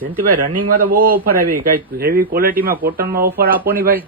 જયંતિભાઈ રનિંગમાં તો બહુ ઓફર આવી, કઈક હેવી ક્વોલિટીમાં કોટનમાં ઓફર આપો ની ભાઈ.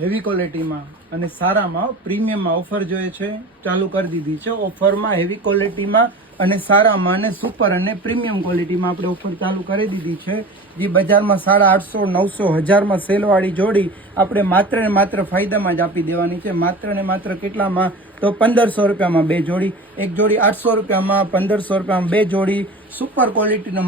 હેવી ક્વોલિટીમાં અને સારામાં પ્રીમિયમમાં ઓફર જોઈએ છે ચાલુ કરી દીધી છે. ઓફરમાં હેવી ક્વોલિટીમાં અને સારામાં અને સુપર અને પ્રીમિયમ ક્વોલિટીમાં આપણે ઓફર ચાલુ કરી દીધી છે. જે બજારમાં 850, 900, 1000માં સેલવાળી જોડી આપણે માત્ર ને માત્ર ફાયદામાં જ આપી દેવાની છે. માત્ર ને માત્ર કેટલામાં? તો 1500 રૂપિયામાં 2 જોડી, એક જોડી 800 રૂપિયામાં, 1500 રૂપિયામાં 2 જોડી. સુપર ક્વોલિટીનો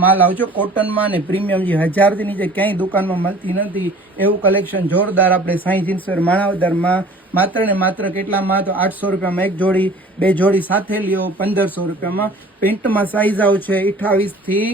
માલ આવજો કોટનમાં અને પ્રીમિયમ, જે 1000થી નીચે ક્યાંય દુકાનમાં મળતી નથી એવું કલેક્શન જોરદાર આપણે સાઈ જીન્સવેર માણાવદરમાં માત્ર ને માત્ર કેટલામાં? તો 800 રૂપિયામાં એક જોડી, 2 જોડી સાથે લ્યો 1500 રૂપિયામાં. પેન્ટમાં સાઈઝ આવશે 28 થી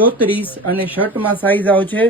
34 અને શર્ટમાં સાઈઝ આવશે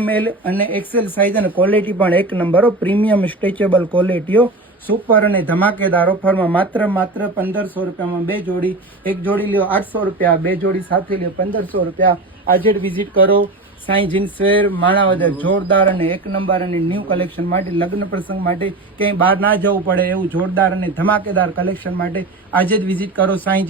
ML અને XL સાઈઝ અને ક્વોલિટી પણ એક નંબર, પ્રીમિયમ સ્ટ્રેચેબલ ક્વોલિટીઓ. સુપર અને ધમાકેદાર ઓફરમાં માત્ર 1500 રૂપિયામાં 2 જોડી, એક જોડી લ્યો 800 રૂપિયા, 2 જોડી સાથે લ્યો 1500 રૂપિયા. આજે વિઝિટ કરો સાઈ જીન્સવેર માણાવદર. જોરદાર અને એક નંબર અને ન્યૂ કલેક્શન માટે, લગ્ન પ્રસંગ માટે, ક્યાંય બહાર ના જવું પડે એવું જોરદાર અને ધમાકેદાર કલેક્શન માટે આજે જ વિઝિટ કરો સાઈ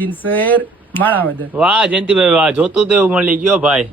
જીન્સવેર માણાવદર. વાહ જયંતિભાઈ વાહ, જોતું તો એવું મળી ગયો ભાઈ.